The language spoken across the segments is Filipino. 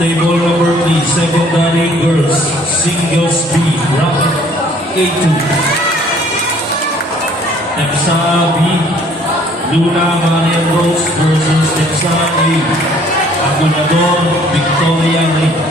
Table number 3, secondary girls, singles B, round A2. Texa B, Luna Marian Rose versus Texa A, Agunador Victoria Lee.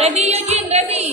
Ready, Eugene, ready.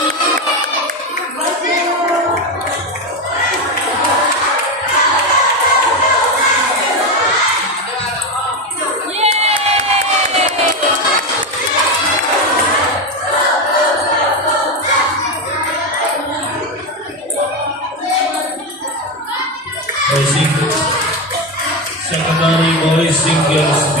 Secondary boys singles B,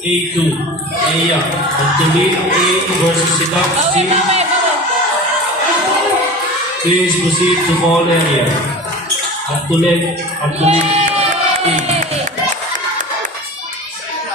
A2, Aya, Antoline A versus Sidak C. Please proceed to ball area. Antoline A.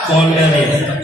Ball area.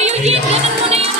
Eugene, ganun mo na yun.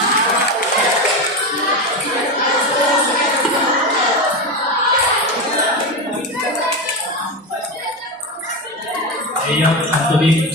Aya, Antoline.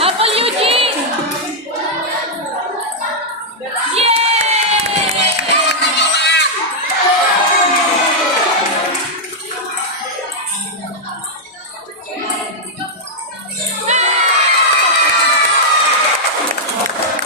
Apple Eugene!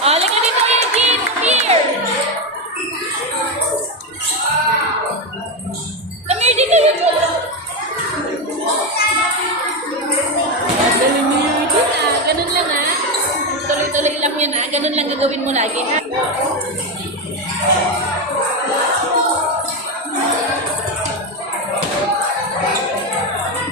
Halika dito, Eugene! Here! Come here dito, Eugene! Galing mo, Eugene, ah. Ganun lang, ah. Tuloy-tuloy lang yan, ah. Ganun lang gagawin mo lagi, ha?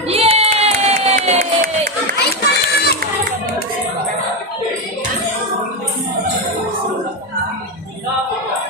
Yay!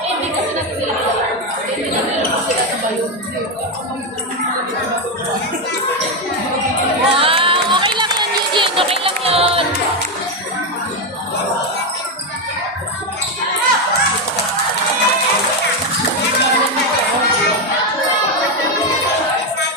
Hindi kasi natin sila. Hindi natin sila sa bayo. Wow! Okay lang yun, Eugene. Okay lang yun.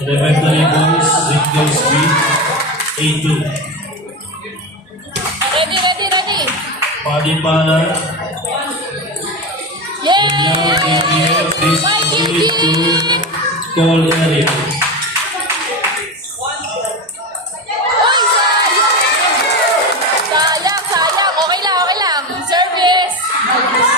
Elementary boys singles B, A2. Ready. Body Pana. Yay! Please proceed to call area.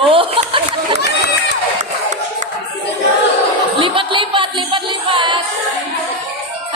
Oh. Lipat, lipat, lipat, lipat.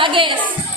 Agis.